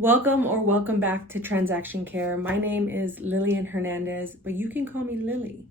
Welcome back to Transaction Care. My name is Lillian Hernandez, but you can call me Lily.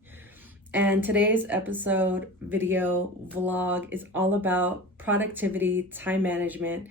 And today's episode, video, vlog is all about productivity, time management,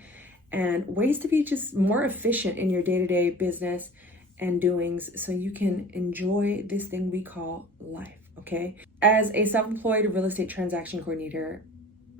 and ways to be just more efficient in your day-to-day business and doings so you can enjoy this thing we call life, okay? As a self-employed real estate transaction coordinator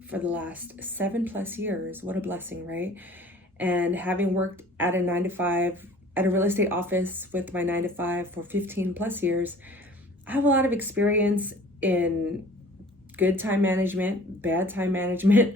for the last 7+ years, what a blessing, right? And having worked at a 9-to-5 at a real estate office with my 9-to-5 for 15+ years, I have a lot of experience in good time management, bad time management,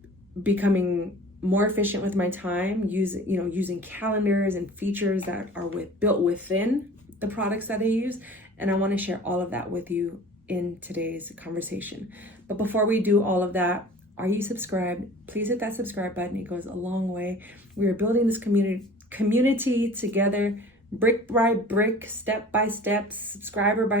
becoming more efficient with my time, using calendars and features that are built within the products that I use. And I want to share all of that with you in today's conversation. But before we do all of that, are you subscribed? Please hit that subscribe button. It goes a long way. We are building this community together, brick by brick, step by step, subscriber by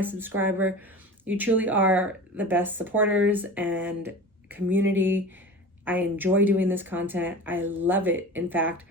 subscriber. You truly are the best supporters and community. I enjoy doing this content. I love it. In fact,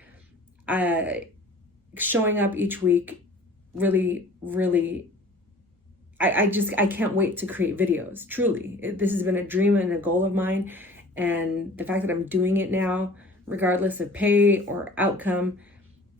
showing up each week really, I can't wait to create videos. Truly, this has been a dream and a goal of mine. And the fact that I'm doing it now, regardless of pay or outcome,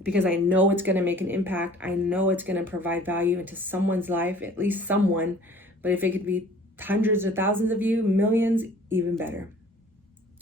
because I know it's going to make an impact. I know it's going to provide value into someone's life, at least someone. But if it could be hundreds of thousands of you, millions, even better.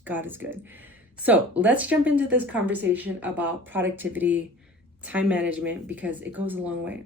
God is good. So let's jump into this conversation about productivity, time management, because it goes a long way.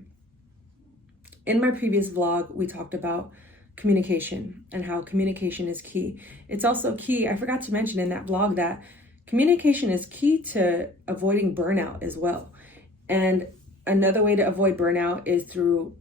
In my previous vlog, we talked about communication and how communication is key. It's also key, I forgot to mention in that vlog, that communication is key to avoiding burnout as well. And another way to avoid burnout is through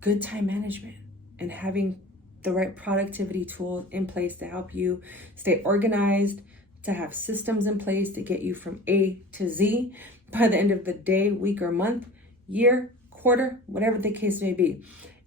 good time management and having the right productivity tools in place to help you stay organized, to have systems in place to get you from A to Z by the end of the day, week, or month, year, quarter, whatever the case may be.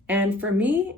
And for me,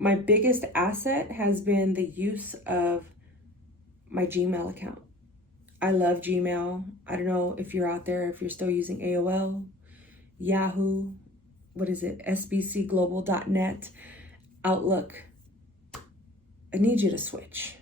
my biggest asset has been the use of my Gmail account. I love Gmail. I don't know if you're out there, if you're still using AOL, Yahoo, sbcglobal.net, Outlook. I need you to switch.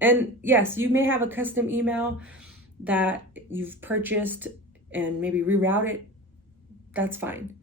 And yes, you may have a custom email that you've purchased and maybe reroute it. That's fine.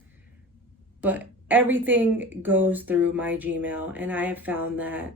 But everything goes through my Gmail, and I have found that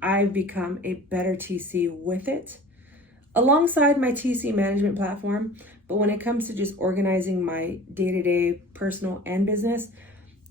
I've become a better TC with it, alongside my TC management platform. But when it comes to just organizing my day-to-day personal and business,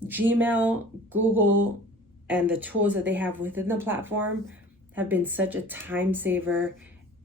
Gmail, Google, and the tools that they have within the platform have been such a time saver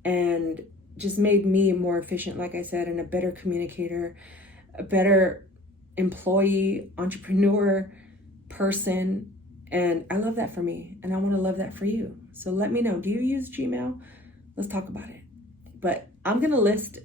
and just made me more efficient, like I said, and a better communicator, a better employee, entrepreneur, person. And I love that for me, and I want to love that for you. So let me know, do you use Gmail? Let's talk about it. But I'm going to list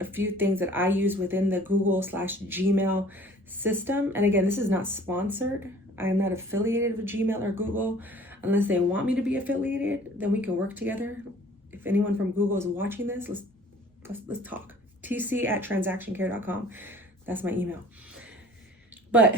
a few things that I use within the Google/Gmail system. And again, this is not sponsored. I am not affiliated with Gmail or Google. Unless they want me to be affiliated, then we can work together. If anyone from Google is watching this, let's talk. tc@transactioncare.com. That's my email. But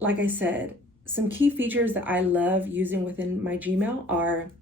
like I said, some key features that I love using within my Gmail are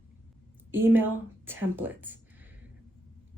email templates.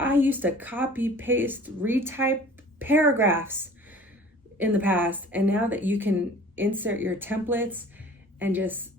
I used to copy, paste, retype paragraphs in the past. And now that you can insert your templates and just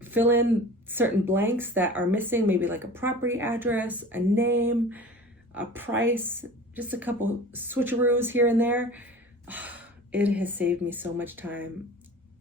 fill in certain blanks that are missing, maybe like a property address, a name, a price, just a couple switcheroos here and there, it has saved me so much time.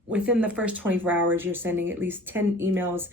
Within the first 24 hours, you're sending at least 10 emails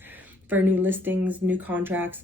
for new listings, new contracts.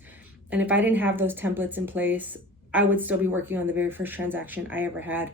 And if I didn't have those templates in place, I would still be working on the very first transaction I ever had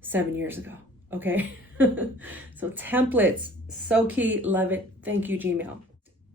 7 years ago, okay? So templates, so key, love it. Thank you, Gmail.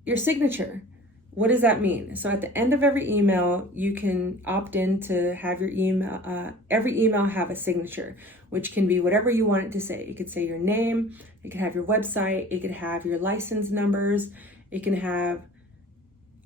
Your signature, what does that mean? So at the end of every email, you can opt in to have your email, every email have a signature, which can be whatever you want it to say. It could say your name, it could have your website, it could have your license numbers, it can have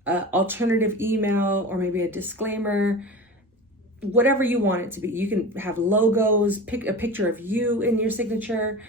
an alternative email or maybe a disclaimer. whatever you want it to be. You can have logos, pick a picture of you in your signature.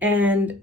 And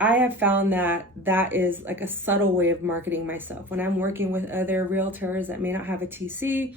I have found that that is like a subtle way of marketing myself. When I'm working with other realtors that may not have a TC,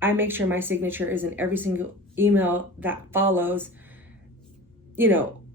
I make sure my signature is in every single email that follows,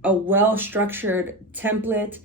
a well-structured template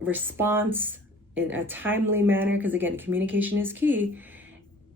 response in a timely manner, because again, communication is key.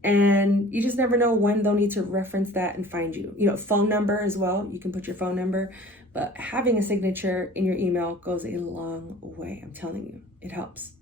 And you just never know when they'll need to reference that and find you. Phone number as well. You can put your phone number, but having a signature in your email goes a long way. I'm telling you, it helps.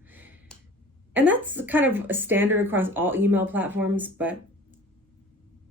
And that's kind of a standard across all email platforms, but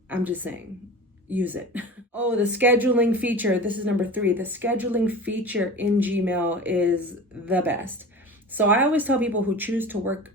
I'm just saying, use it. Oh, the scheduling feature. This is number 3. The scheduling feature in Gmail is the best. So I always tell people who choose to work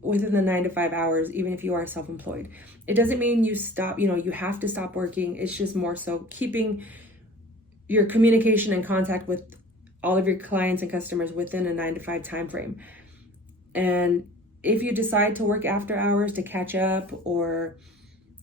within the 9 to 5 hours, even if you are self-employed, it doesn't mean you stop, you have to stop working. It's just more so keeping your communication and contact with all of your clients and customers within a 9 to 5 time frame. And if you decide to work after hours to catch up or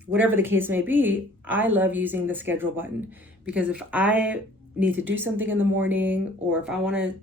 whatever the case may be, I love using the schedule button, because if I need to do something in the morning, or if I want to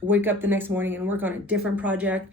wake up the next morning and work on a different project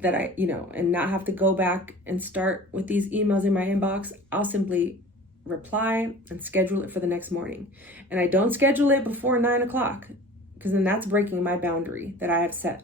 that and not have to go back and start with these emails in my inbox, I'll simply reply and schedule it for the next morning. And I don't schedule it before 9 o'clock, because then that's breaking my boundary that I have set.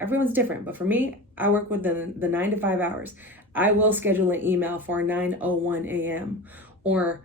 Everyone's different, but for me, I work within the 9 to 5 hours. I will schedule an email for 9:01 a.m. or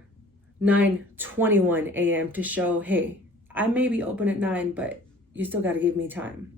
9:21 a.m. to show, hey, I may be open at 9, but you still got to give me time.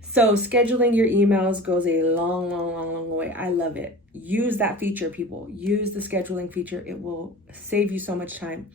So scheduling your emails goes a long way. I love it. Use that feature, people. Use the scheduling feature. It will save you so much time.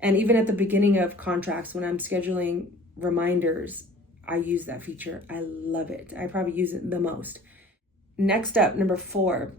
And even at the beginning of contracts, when I'm scheduling reminders, I use that feature. I love it. I probably use it the most. Next up, number 4.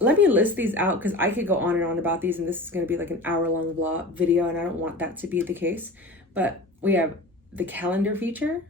Let me list these out, because I could go on and on about these, and this is going to be like an hour-long vlog video, and I don't want that to be the case. But we have the calendar feature,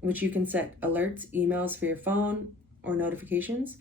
which you can set alerts, emails for your phone or notifications.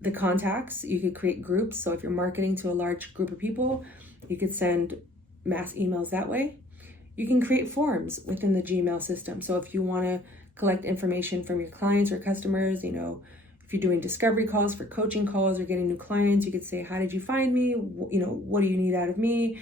The contacts, you could create groups. So if you're marketing to a large group of people, you could send mass emails that way. You can create forms within the Gmail system. So if you want to collect information from your clients or customers, if you're doing discovery calls for coaching calls or getting new clients, you could say, how did you find me? What do you need out of me?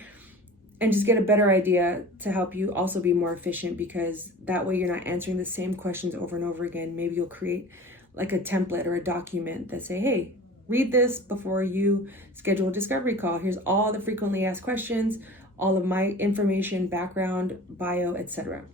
And just get a better idea to help you also be more efficient, because that way you're not answering the same questions over and over again. Maybe you'll create like a template or a document that say, hey, read this before you schedule a discovery call. Here's all the frequently asked questions, all of my information, background, bio, etc.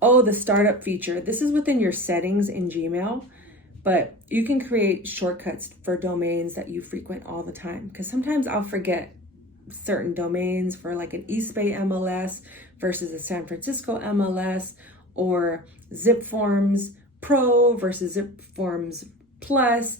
Oh, the startup feature. This is within your settings in Gmail, but you can create shortcuts for domains that you frequent all the time. Because sometimes I'll forget certain domains for like an East Bay MLS versus a San Francisco MLS, or Zip Forms Pro versus Zip Forms Plus.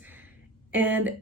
And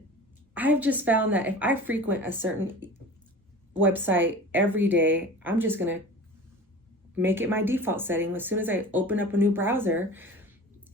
I've just found that if I frequent a certain website every day, I'm just going to make it my default setting. As soon as I open up a new browser,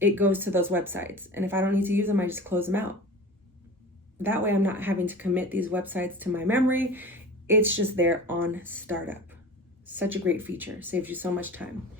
it goes to those websites. And if I don't need to use them, I just close them out. That way I'm not having to commit these websites to my memory. It's just there on startup. Such a great feature. Saves you so much time.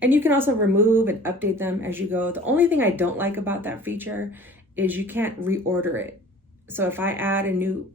And you can also remove and update them as you go. The only thing I don't like about that feature is you can't reorder it. So if I add a new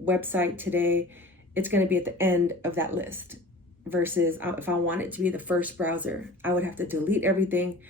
website today, it's going to be at the end of that list. Versus if I want it to be the first browser, I would have to delete everything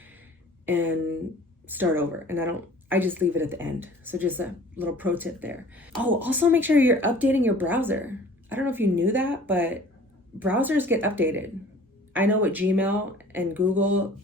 and start over. And I just leave it at the end. So just a little pro tip there. Oh, also make sure you're updating your browser. I don't know if you knew that, but browsers get updated. I know with Gmail and Google,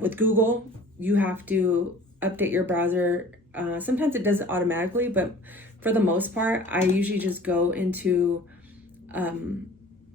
with Google, you have to update your browser. Sometimes it does it automatically, but for the most part, I usually just go into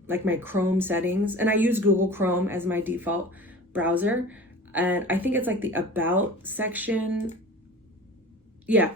like my Chrome settings, and I use Google Chrome as my default browser. And I think it's like the About section. Yeah,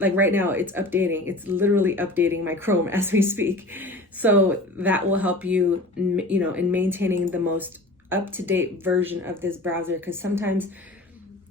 like right now it's updating. It's literally updating my Chrome as we speak. So that will help you, in maintaining the most up-to-date version of this browser, because sometimes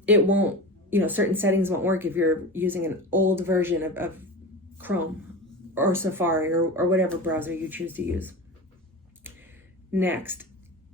it won't, certain settings won't work if you're using an old version of Chrome. or Safari or whatever browser you choose to use. Next,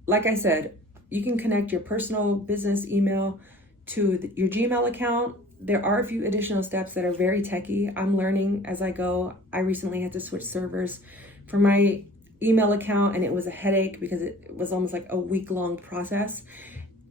like I said, you can connect your personal business email to your Gmail account. There are a few additional steps that are very techy. I'm learning as I go. I recently had to switch servers for my email account, and it was a headache because it was almost like a week-long process.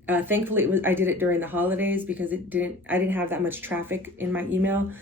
Thankfully, I did it during the holidays because I didn't have that much traffic in my email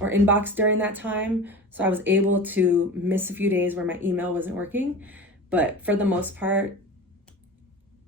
or inbox during that time. So I was able to miss a few days where my email wasn't working. But for the most part,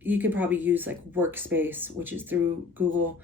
you could probably use like Workspace, which is through Google,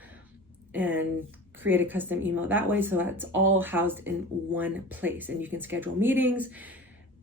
and create a custom email that way. So that's all housed in one place, and you can schedule meetings.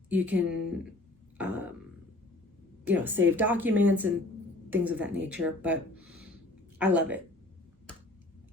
You can, save documents and things of that nature, but I love it.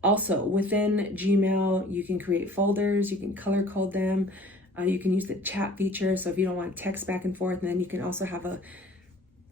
Also, within Gmail, you can create folders, you can color code them, you can use the chat feature. So if you don't want to text back and forth, and then you can also have an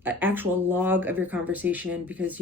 actual log of your conversation, because,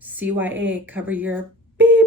CYA, cover your beep,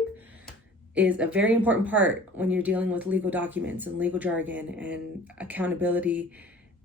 is a very important part when you're dealing with legal documents and legal jargon and accountability,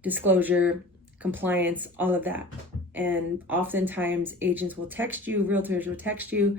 disclosure, compliance, all of that. And oftentimes agents will text you, realtors will text you,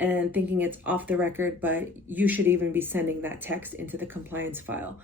and thinking it's off the record, but you should even be sending that text into the compliance file.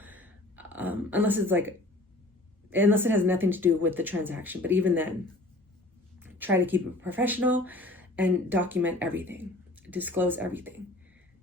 Unless it has nothing to do with the transaction. But even then, try to keep it professional and document everything, disclose everything.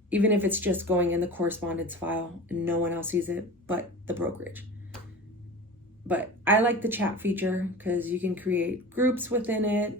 Even if it's just going in the correspondence file and no one else sees it but the brokerage. But I like the chat feature because you can create groups within it,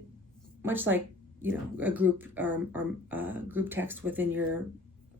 much like, a group or group text within your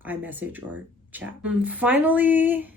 iMessage or chat. Finally,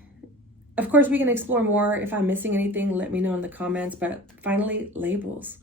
of course, we can explore more. If I'm missing anything, let me know in the comments. But finally, labels.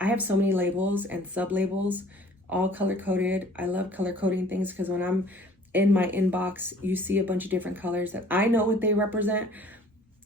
I have so many labels and sub-labels, all color-coded. I love color-coding things because when I'm in my inbox, you see a bunch of different colors that I know what they represent.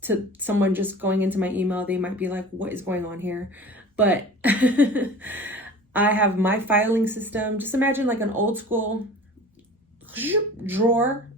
To someone just going into my email, they might be like, what is going on here? But I have my filing system. Just imagine like an old school drawer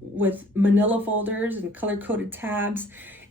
with manila folders and color-coded tabs.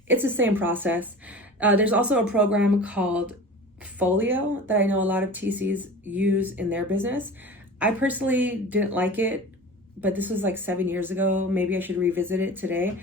It's the same process. There's also a program called Folio that I know a lot of TCs use in their business. I personally didn't like it, but this was like 7 years ago. Maybe I should revisit it today.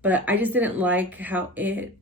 But I just didn't like how it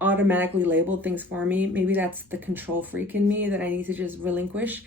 automatically labeled things for me. Maybe that's the control freak in me that I need to just relinquish.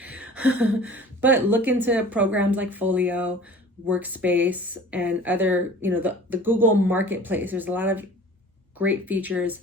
But look into programs like Folio, Workspace, and other, the Google Marketplace. There's a lot of great features,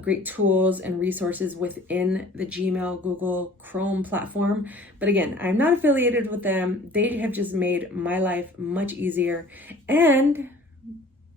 great tools and resources within the Gmail, Google, Chrome platform. But again, I'm not affiliated with them. They have just made my life much easier. And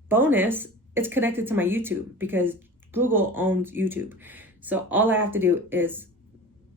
bonus, it's connected to my YouTube because Google owns YouTube. So all I have to do is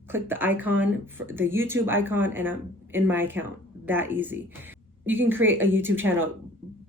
click the icon, for the YouTube icon, and I'm in my account. That easy. You can create a YouTube channel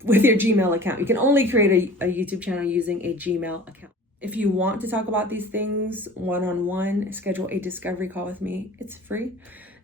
with your Gmail account. You can only create a YouTube channel using a Gmail account. If you want to talk about these things one-on-one, schedule a discovery call with me. It's free.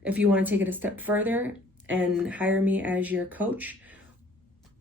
If you want to take it a step further and hire me as your coach,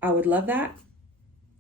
I would love that.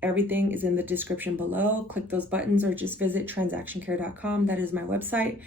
Everything is in the description below. Click those buttons or just visit transactioncare.com. That is my website.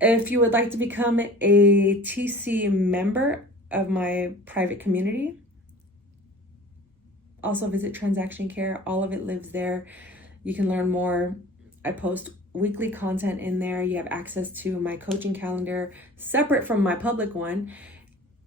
If you would like to become a TC member of my private community, also visit Transaction Care. All of it lives there. You can learn more. I post weekly content in there. You have access to my coaching calendar separate from my public one,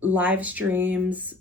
live streams,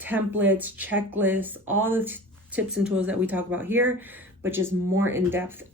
templates, checklists, all the tips and tools that we talk about here, but just more in depth.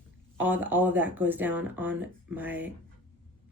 All of that goes down on my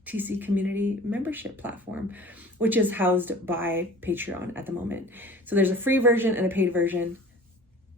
TC community membership platform, which is housed by Patreon at the moment. So there's a free version and a paid version.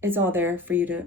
It's all there for you to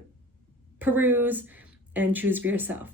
peruse and choose for yourself.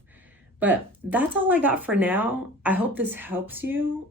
But that's all I got for now. I hope this helps you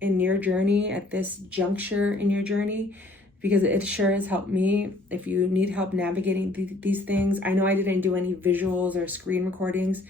in your journey at this juncture in your journey, because it sure has helped me. If you need help navigating these things, I know I didn't do any visuals or screen recordings.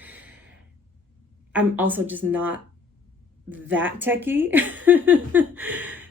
I'm also just not that techie.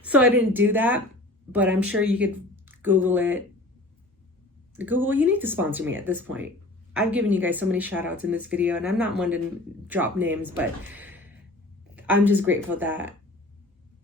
So I didn't do that, but I'm sure you could Google it, Google, you need to sponsor me at this point. I've given you guys so many shout outs in this video, and I'm not one to drop names, but I'm just grateful that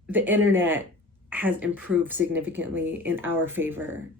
the internet has improved significantly in our favor.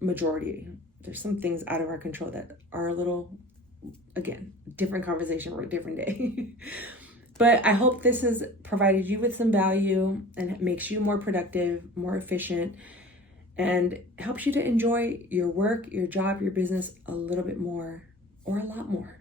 Majority. There's some things out of our control that are a little, again, different conversation for a different day. But I hope this has provided you with some value and makes you more productive, more efficient, and helps you to enjoy your work, your job, your business a little bit more, or a lot more.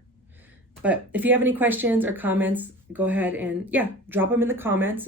But if you have any questions or comments, go ahead and drop them in the comments.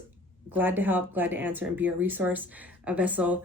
Glad to help, glad to answer, and be a resource, a vessel,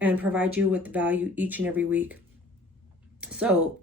and provide you with value each and every week. So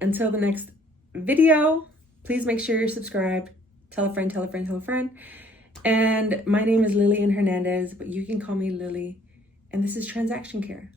until the next video, please make sure you're subscribed. Tell a friend, tell a friend, tell a friend. And my name is Lillian Hernandez, but you can call me Lily. And this is Transaction Care.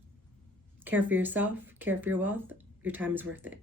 Care for yourself, care for your wealth. Your time is worth it.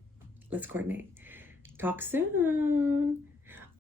Let's coordinate. Talk soon.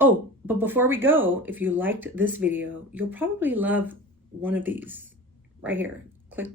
Oh, but before we go, if you liked this video, you'll probably love one of these right here. Click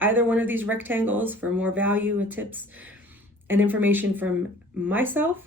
either one of these rectangles for more value and tips and information from myself.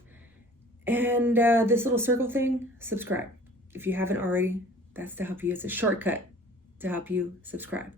And this little circle thing, subscribe. If you haven't already, that's to help you. It's a shortcut to help you subscribe,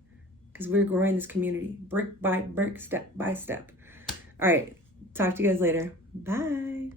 because we're growing this community brick by brick, step by step. All right, talk to you guys later. Bye.